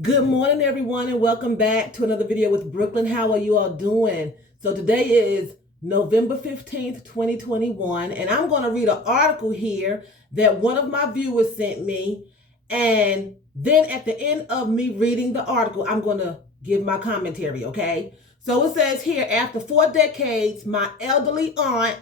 Good morning, everyone, and welcome back to another video with Brooklyn. How are you all doing? So today is November 15th, 2021, and I'm going to read an article here that one of my viewers sent me. And then at the end of me reading the article, I'm going to give my commentary, okay? So it says here, after 4 decades, my elderly aunt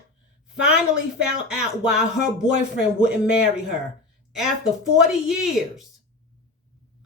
finally found out why her boyfriend wouldn't marry her. After 40 years.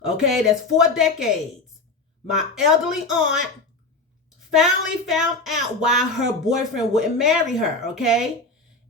Okay, that's 4 decades. My elderly aunt finally found out why her boyfriend wouldn't marry her. Okay,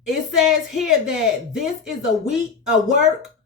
it says here that this is a work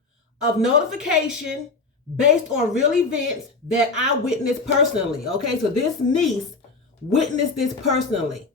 of notification based on real events that I witnessed personally. Okay, so this niece witnessed this personally.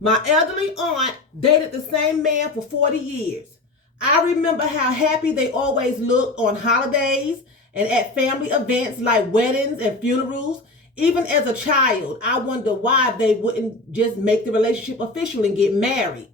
My elderly aunt dated the same man for 40 years. I remember how happy they always looked on holidays and at family events like weddings and funerals. Even as a child, I wondered why they wouldn't just make the relationship official and get married.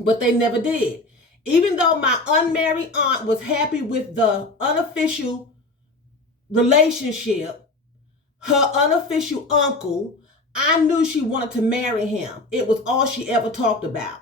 But they never did. Even though my unmarried aunt was happy with the unofficial relationship, her unofficial uncle, I knew she wanted to marry him. It was all she ever talked about.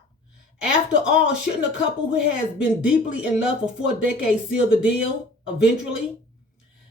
After all, shouldn't a couple who has been deeply in love for 4 decades seal the deal eventually?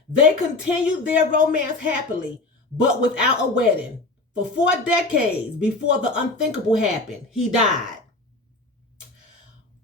They continued their romance happily, but without a wedding. For 4 decades before the unthinkable happened, he died.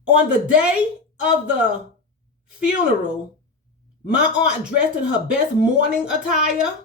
On the day of the funeral, my aunt dressed in her best mourning attire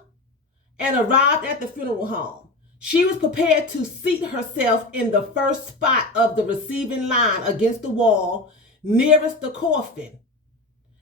and arrived at the funeral home. She was prepared to seat herself in the first spot of the receiving line against the wall nearest the coffin,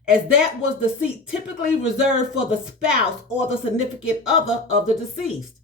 as that was the seat typically reserved for the spouse or the significant other of the deceased.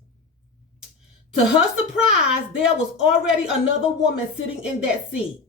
To her surprise, there was already another woman sitting in that seat.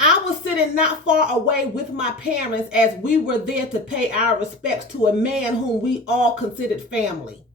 I was sitting not far away with my parents as we were there to pay our respects to a man whom we all considered family.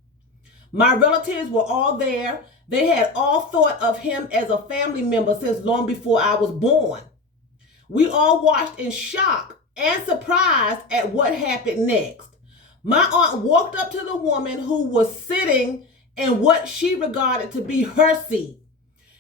My relatives were all there. They had all thought of him as a family member since long before I was born. We all watched in shock and surprise at what happened next. My aunt walked up to the woman who was sitting in what she regarded to be her seat.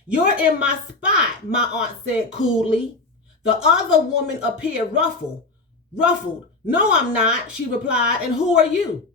"You're in my spot," my aunt said coolly. The other woman appeared ruffled. "No, I'm not," she replied. "And who are you?"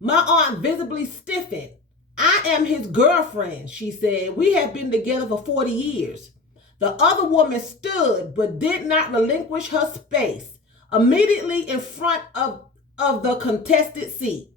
My aunt visibly stiffened. "I am his girlfriend," she said. "We have been together for 40 years. The other woman stood but did not relinquish her space immediately in front of the contested seat.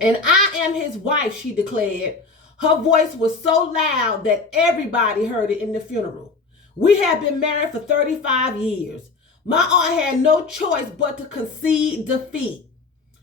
"And I am his wife," she declared. Her voice was so loud that everybody heard it in the funeral. "We have been married for 35 years. My aunt had no choice but to concede defeat.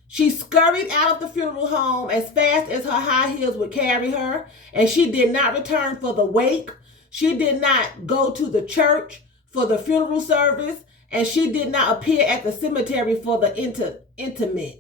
She scurried out of the funeral home as fast as her high heels would carry her, and she did not return for the wake. She did not go to the church for the funeral service, and she did not appear at the cemetery for the internment.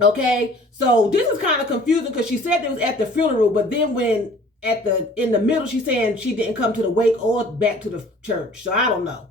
Okay, so this is kind of confusing because she said it was at the funeral, but then when in the middle she's saying she didn't come to the wake or back to the church. So I don't know.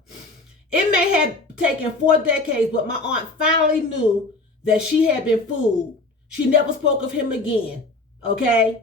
It may have taken 4 decades, but my aunt finally knew that she had been fooled. She never spoke of him again. Okay?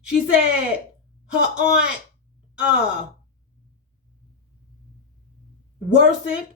She said her aunt worsened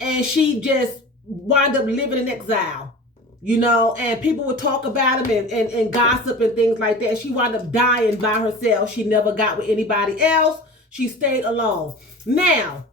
and she just wound up living in exile. And people would talk about him and gossip and things like that. She wound up dying by herself. She never got with anybody else. She stayed alone. Now,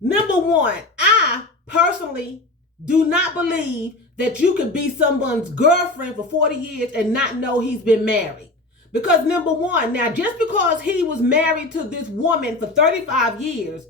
number one, I personally do not believe that you could be someone's girlfriend for 40 years and not know he's been married. Because number one, now just because he was married to this woman for 35 years,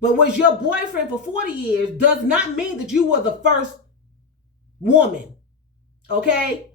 but was your boyfriend for 40 years, does not mean that you were the first woman. Okay?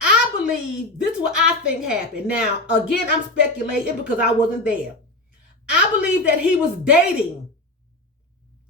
I believe this is what I think happened. Now, again, I'm speculating because I wasn't there. I believe that he was dating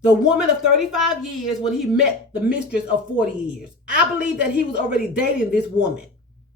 the woman of 35 years when he met the mistress of 40 years. I believe that he was already dating this woman.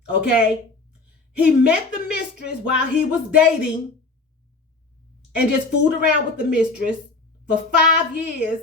Okay? He met the mistress while he was dating and just fooled around with the mistress for 5 years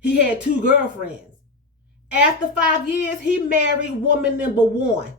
he had 2 girlfriends. After 5 years, he married woman number 1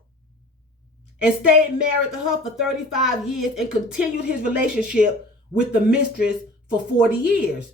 and stayed married to her for 35 years and continued his relationship with the mistress for 40 years.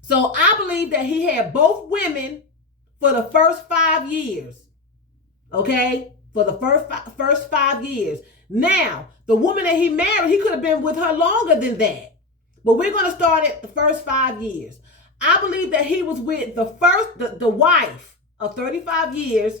So I believe that he had both women for the first 5 years. Okay? For the first 5 years. Now, the woman that he married, he could have been with her longer than that. But we're going to start at the first 5 years. I believe that he was with the wife of 35 years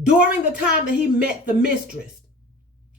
during the time that he met the mistress.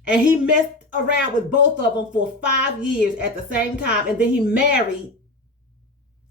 And he messed around with both of them for 5 years at the same time. And then he married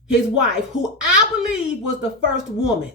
his wife, who I believe was the first woman.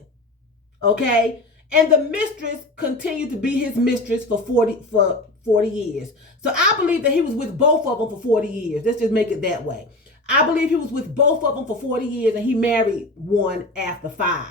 Okay? And the mistress continued to be his mistress for 40 years. So I believe that he was with both of them for 40 years. Let's just make it that way. I believe he was with both of them for 40 years and he married one after 5,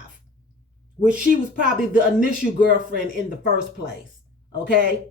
which she was probably the initial girlfriend in the first place. Okay?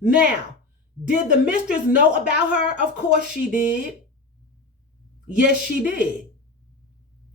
Now, did the mistress know about her? Of course she did. Yes, she did.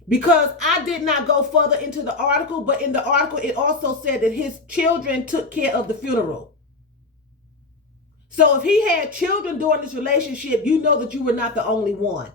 Because I did not go further into the article, but in the article it also said that his children took care of the funeral. So if he had children during this relationship, you know that you were not the only one.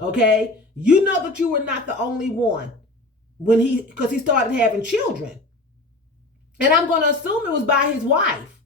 Okay? You know that you were not the only one because he started having children. And I'm going to assume it was by his wife.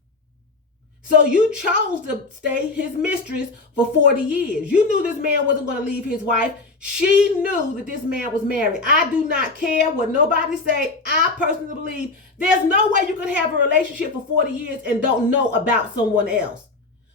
So you chose to stay his mistress for 40 years. You knew this man wasn't going to leave his wife. She knew that this man was married. I do not care what nobody say. I personally believe there's no way you can have a relationship for 40 years and don't know about someone else.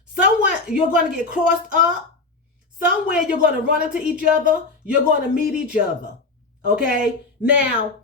Someone, you're going to get crossed up. Somewhere you're going to run into each other. You're going to meet each other. Okay? Now,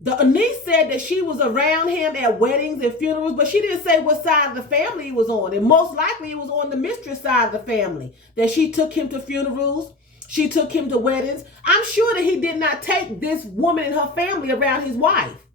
the niece said that she was around him at weddings and funerals, but she didn't say what side of the family he was on. And most likely it was on the mistress side of the family that she took him to funerals. She took him to weddings. I'm sure that he did not take this woman and her family around his wife.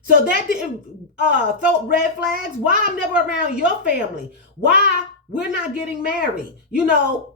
So that didn't throw red flags. Why I'm never around your family? Why we're not getting married? You know,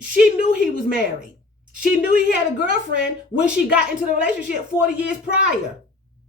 she knew he was married. She knew he had a girlfriend when she got into the relationship 40 years prior.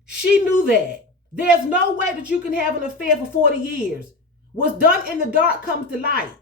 She knew that. There's no way that you can have an affair for 40 years. What's done in the dark comes to light.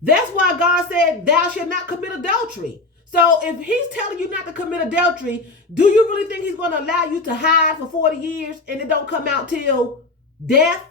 That's why God said, thou shalt not commit adultery. So if he's telling you not to commit adultery, do you really think he's going to allow you to hide for 40 years and it don't come out till death?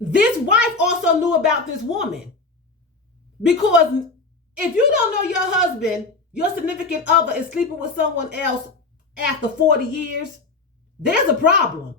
This wife also knew about this woman. Because if you don't know your husband, your significant other is sleeping with someone else after 40 years, there's a problem.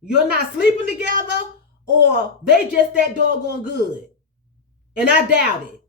You're not sleeping together or they just that doggone good. And I doubt it.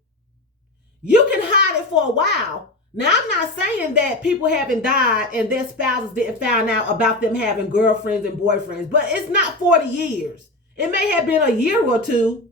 You can hide it for a while. Now, I'm not saying that people haven't died and their spouses didn't find out about them having girlfriends and boyfriends, but it's not 40 years. It may have been a year or two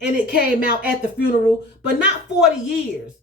and it came out at the funeral, but not 40 years.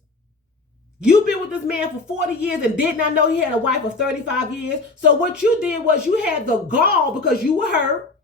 You've been with this man for 40 years and did not know he had a wife of 35 years. So what you did was you had the gall because you were hurt.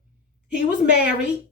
He was married.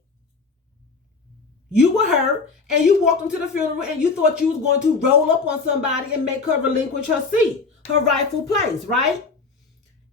You were hurt and you walked him to the funeral and you thought you was going to roll up on somebody and make her relinquish her seat, her rightful place, right?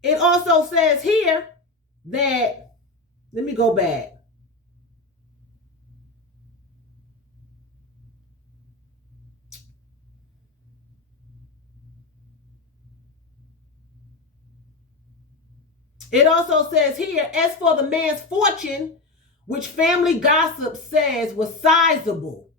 It also says here that, let me go back. It also says here, as for the man's fortune, which family gossip says was sizable,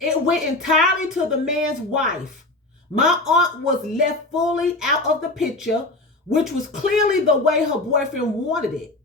it went entirely to the man's wife. My aunt was left fully out of the picture, which was clearly the way her boyfriend wanted it.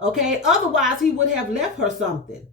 Okay, otherwise he would have left her something.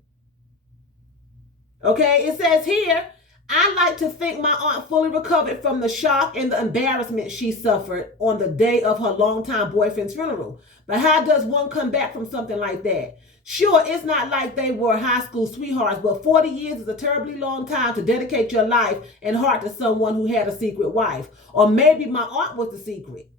Okay, it says here, I like to think my aunt fully recovered from the shock and the embarrassment she suffered on the day of her longtime boyfriend's funeral. But how does one come back from something like that? Sure, it's not like they were high school sweethearts, but 40 years is a terribly long time to dedicate your life and heart to someone who had a secret wife. Or maybe my aunt was the secret.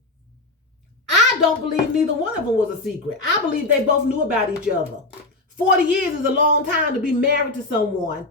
I don't believe neither one of them was a secret. I believe they both knew about each other. 40 years is a long time to be married to someone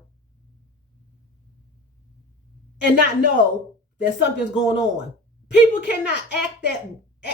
and not know that something's going on. People cannot act that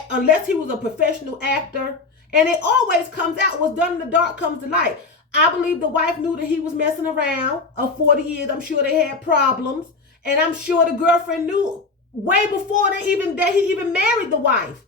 unless he was a professional actor. And it always comes out. What's done in the dark comes to light. I believe the wife knew that he was messing around of 40 years. I'm sure they had problems. And I'm sure the girlfriend knew way before that he even married the wife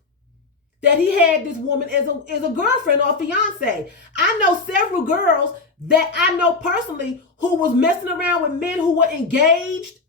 that he had this woman as a girlfriend or fiance. I know several girls that I know personally who was messing around with men who were engaged.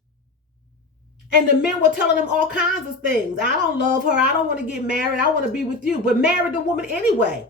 And the men were telling them all kinds of things. I don't love her. I don't want to get married. I want to be with you. But married the woman anyway.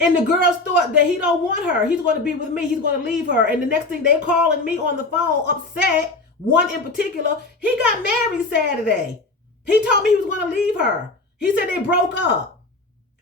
And the girls thought that he don't want her. He's going to be with me. He's going to leave her. And the next thing they calling me on the phone, upset. One in particular, he got married Saturday. He told me he was going to leave her. He said they broke up.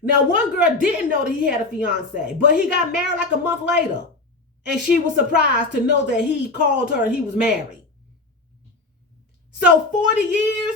Now, one girl didn't know that he had a fiance, but he got married like a month later. And she was surprised to know that he called her and he was married. So 40 years,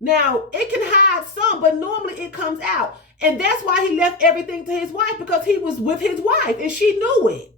now it can hide some, but normally it comes out. And that's why he left everything to his wife, because he was with his wife and she knew it.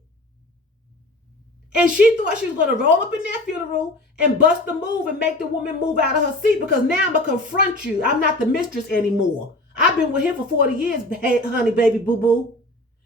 And she thought she was going to roll up in that funeral and bust the move and make the woman move out of her seat, because now I'm going to confront you. I'm not the mistress anymore. I've been with him for 40 years, honey, baby, boo-boo.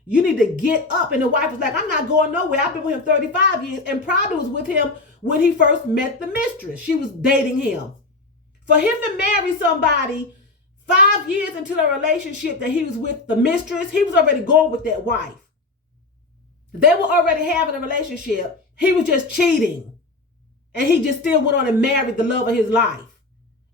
You need to get up. And the wife was like, I'm not going nowhere. I've been with him 35 years and probably was with him when he first met the mistress. She was dating him. For him to marry somebody 5 years into the relationship that he was with the mistress, he was already going with that wife. They were already having a relationship. He was just cheating. And he just still went on and married the love of his life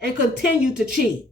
and continued to cheat.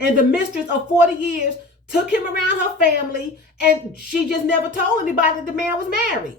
And the mistress of 40 years took him around her family, and she just never told anybody that the man was married.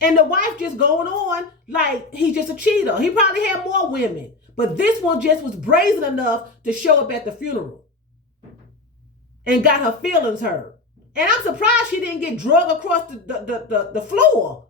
And the wife just going on like he's just a cheater. He probably had more women, but this one just was brazen enough to show up at the funeral and got her feelings hurt. And I'm surprised she didn't get drugged across the floor.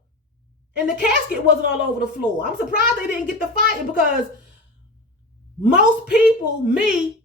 And the casket wasn't all over the floor. I'm surprised they didn't get to fighting, because most people, me,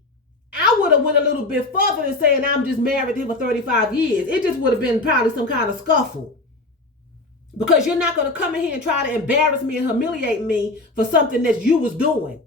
I would have went a little bit further than saying I'm just married to him for 35 years. It just would have been probably some kind of scuffle. Because you're not going to come in here and try to embarrass me and humiliate me for something that you was doing.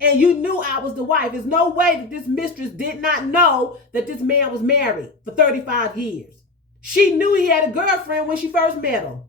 And you knew I was the wife. There's no way that this mistress did not know that this man was married for 35 years. She knew he had a girlfriend when she first met him.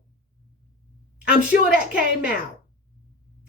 I'm sure that came out.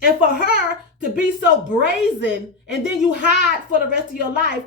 And for her to be so brazen and then you hide for the rest of your life,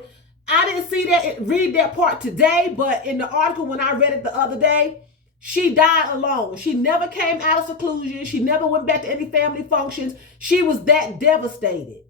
I didn't read that part today, but in the article when I read it the other day, she died alone. She never came out of seclusion. She never went back to any family functions. She was that devastated.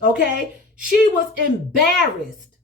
Okay? She was embarrassed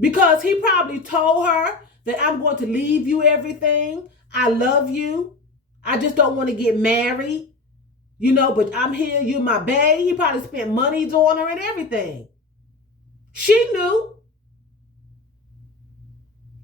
because he probably told her that I'm going to leave you everything. I love you. I just don't want to get married. You know, but I'm here. You're my bae. He probably spent money on her and everything. She knew.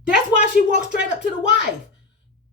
That's why she walked straight up to the wife.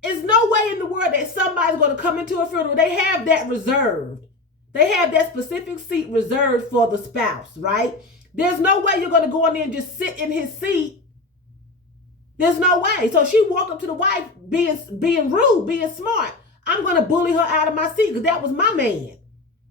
There's no way in the world that somebody's going to come into a funeral. They have that reserved. They have that specific seat reserved for the spouse, right? There's no way you're going to go in there and just sit in his seat. There's no way. So she walked up to the wife being rude, being smart. I'm going to bully her out of my seat because that was my man.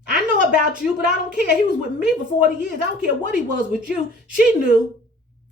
I know about you, but I don't care. He was with me for 40 years. I don't care what he was with you. She knew.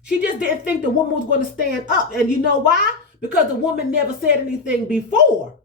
She just didn't think the woman was going to stand up. And you know why? Because the woman never said anything before.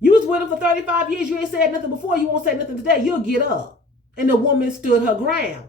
You was with him for 35 years. You ain't said nothing before. You won't say nothing today. You'll get up. And the woman stood her ground.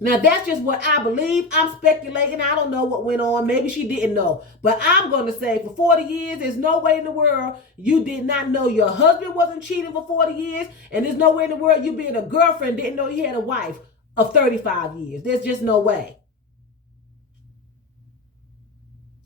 Now, that's just what I believe. I'm speculating. I don't know what went on. Maybe she didn't know. But I'm going to say for 40 years, there's no way in the world you did not know your husband wasn't cheating for 40 years. And there's no way in the world you being a girlfriend didn't know you had a wife of 35 years. There's just no way.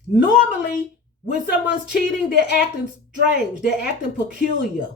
Normally, when someone's cheating, they're acting strange. They're acting peculiar.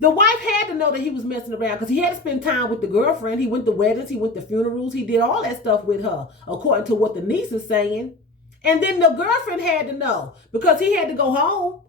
The wife had to know that he was messing around because he had to spend time with the girlfriend. He went to weddings. He went to funerals. He did all that stuff with her, according to what the niece is saying. And then the girlfriend had to know because he had to go home.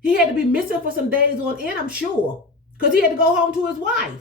He had to be missing for some days on end, I'm sure, because he had to go home to his wife.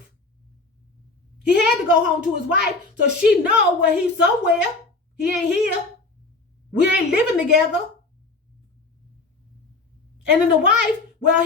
He had to go home to his wife, so she know where he's somewhere. He ain't here. We ain't living together. And then the wife, well,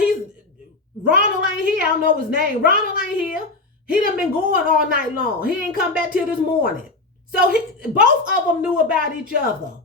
Ronald ain't here. I don't know his name. Ronald ain't here. He done been going all night long. He ain't come back till this morning. So both of them knew about each other.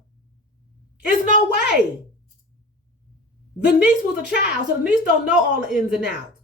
It's no way. The niece was a child, so the niece don't know all the ins and outs.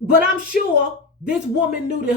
But I'm sure this woman knew that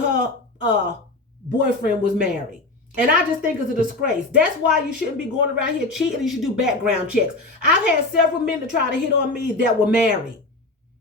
her boyfriend was married. And I just think it's a disgrace. That's why you shouldn't be going around here cheating. You should do background checks. I've had several men to try to hit on me that were married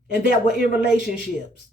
and that were in relationships,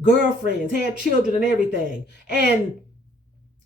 girlfriends, had children and everything. And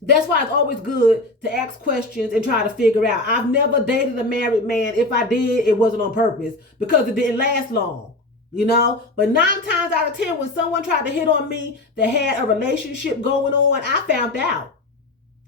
that's why it's always good to ask questions and try to figure out. I've never dated a married man. If I did, it wasn't on purpose because it didn't last long, you know? But 9 times out of 10, when someone tried to hit on me that had a relationship going on, I found out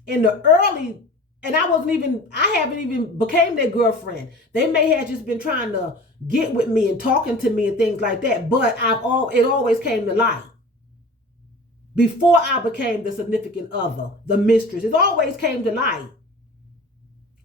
in the early, and I haven't even became their girlfriend. They may have just been trying to get with me and talking to me and things like that, but it always came to light. Before I became the significant other, the mistress, it always came to light.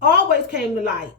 Always came to light.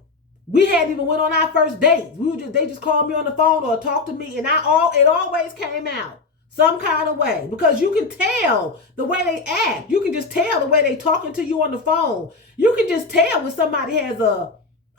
We hadn't even went on our first date. They just called me on the phone or talked to me, and it always came out some kind of way, because you can tell the way they act. You can just tell the way they talking to you on the phone. You can just tell when somebody has a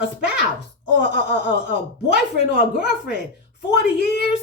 spouse or a boyfriend or a girlfriend. 40 years.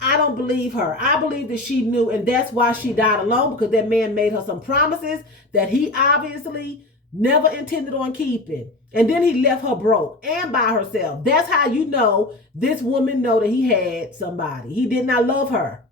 I don't believe her. I believe that she knew, and that's why she died alone, because that man made her some promises that he obviously never intended on keeping. And then he left her broke and by herself. That's how you know this woman know that he had somebody. He did not love her.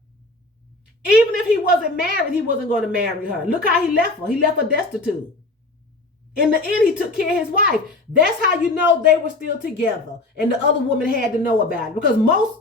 Even if he wasn't married, he wasn't going to marry her. Look how he left her. He left her destitute. In the end, he took care of his wife. That's how you know they were still together. And the other woman had to know about it, because most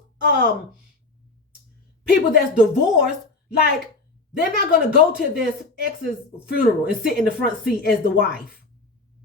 people that's divorced, like, they're not going to go to this ex's funeral and sit in the front seat as the wife.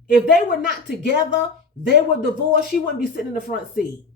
If they were not together, they were divorced, she wouldn't be sitting in the front seat.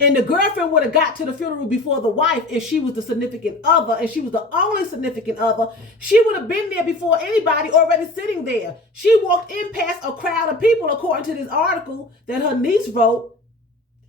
And the girlfriend would have got to the funeral before the wife if she was the significant other, and she was the only significant other. She would have been there before anybody, already sitting there. She walked in past a crowd of people, according to this article that her niece wrote.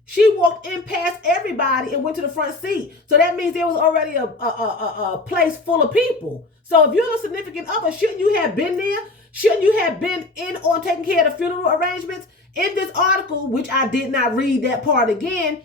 She walked in past everybody and went to the front seat. So that means there was already a place full of people. So if you're the significant other, shouldn't you have been there? Shouldn't you have been in on taking care of the funeral arrangements? In this article, which I did not read that part again,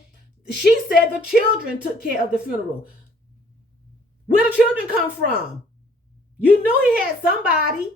she said the children took care of the funeral. Where the children come from? You knew he had somebody.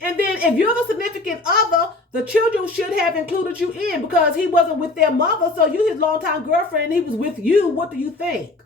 And then if you're the significant other, the children should have included you in, because he wasn't with their mother. So you his longtime girlfriend, he was with you. What do you think?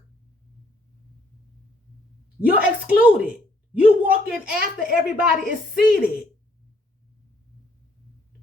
You're excluded. You walk in after everybody is seated.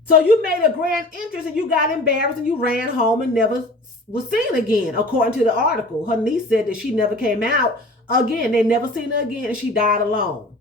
So you made a grand entrance and you got embarrassed and you ran home and never was seen again, according to the article. Her niece said that she never came out again. They never seen her again, and she died alone.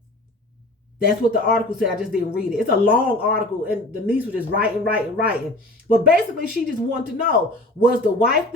That's what the article said. I just didn't read it. It's a long article, and the niece was just writing. But basically, she just wanted to know, was the wife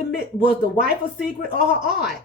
a secret or her aunt?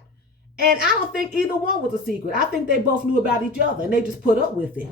And I don't think either one was a secret. I think they both knew about each other, and they just put up with it.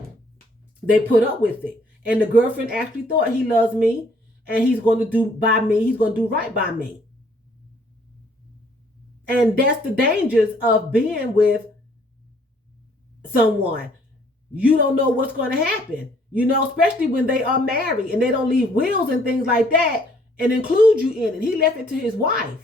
They put up with it. And the girlfriend actually thought, he loves me, and he's going to do by me. He's going to do right by me. And that's the dangers of being with someone. You don't know what's going to happen, you know, especially when they are married and they don't leave wills and things like that and include you in it. He left it to his wife.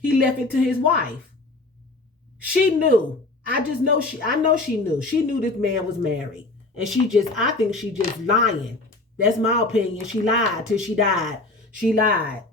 He left it to his wife. She knew. I know she knew. She knew this man was married. And I think she just lying. That's my opinion. She lied till she died. She lied.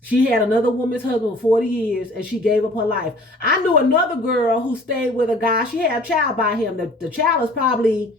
She had another woman's husband for 40 years and she gave up her life. I knew another girl who stayed with a guy. She had a child by him. The child is probably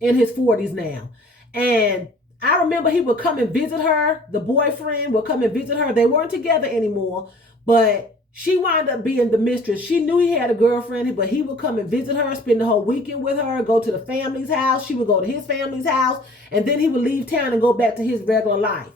in his 40s now. And I remember he would come and visit her. The boyfriend would come and visit her. They weren't together anymore, but she wound up being the mistress. She knew he had a girlfriend, but he would come and visit her, spend the whole weekend with her, go to the family's house. She would go to his family's house, and then he would leave town and go back to his regular life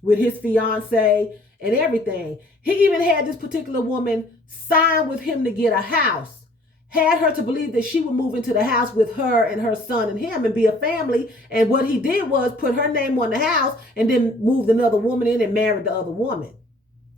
with his fiance and everything. He even had this particular woman sign with him to get a house. had her to believe that she would move into the house with her and her son and him and be a family. And what he did was put her name on the house and then moved another woman in and married the other woman.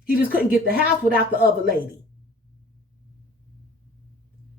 He just couldn't get the house without the other lady.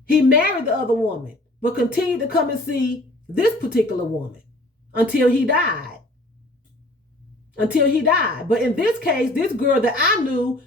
He married the other woman, but continued to come and see this particular woman until he died. But in this case, this girl that I knew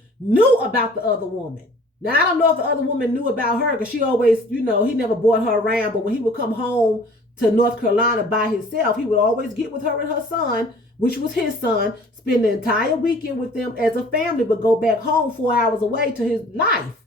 about the other woman. Now, I don't know if the other woman knew about her because she always, he never brought her around. But when he would come home to North Carolina by himself, he would always get with her and her son, which was his son, spend the entire weekend with them as a family, but go back home 4 hours away to his life.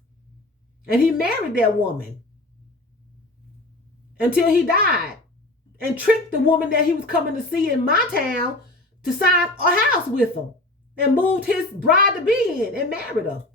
And he married that woman until he died and tricked the woman that he was coming to see in my town to sign a house with him and moved his bride to be in and married her.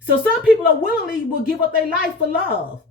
So some people will give up their life for love.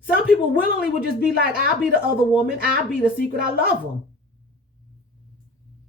Some people willingly would just be like, I'll be the other woman. I'll be the secret. I love them.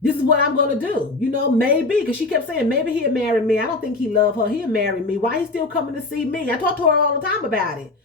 This is what I'm going to do. Maybe, because she kept saying, maybe he'll marry me. I don't think he loved her. He'll marry me. Why he still coming to see me? I talk to her all the time about it.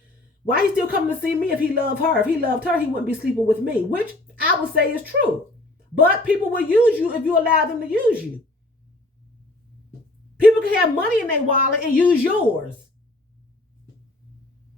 Why he still coming to see me if he loved her? If he loved her, he wouldn't be sleeping with me, which I would say is true. But people will use you if you allow them to use you. People can have money in their wallet and use yours.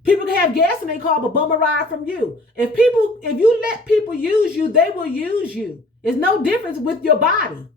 People can have gas in their car but bum a ride from you. If you let people use you, they will use you. It's no difference with your body.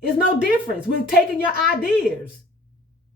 It's no difference with taking your ideas.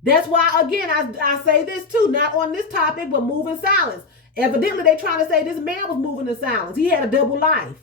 That's why, again, I say this too, not on this topic, but move in silence. Evidently, they're trying to say this man was moving in silence. He had a double life.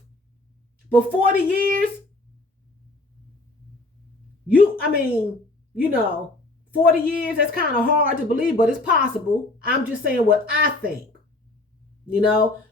But 40 years, 40 years, that's kind of hard to believe, but it's possible. I'm just saying what I think,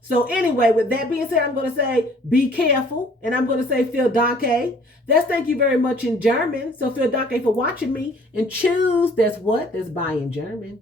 So anyway, with that being said, I'm going to say, be careful. And I'm going to say, vielen Dank. That's thank you very much in German. So vielen Dank for watching me. And choose, that's what? That's bye in German.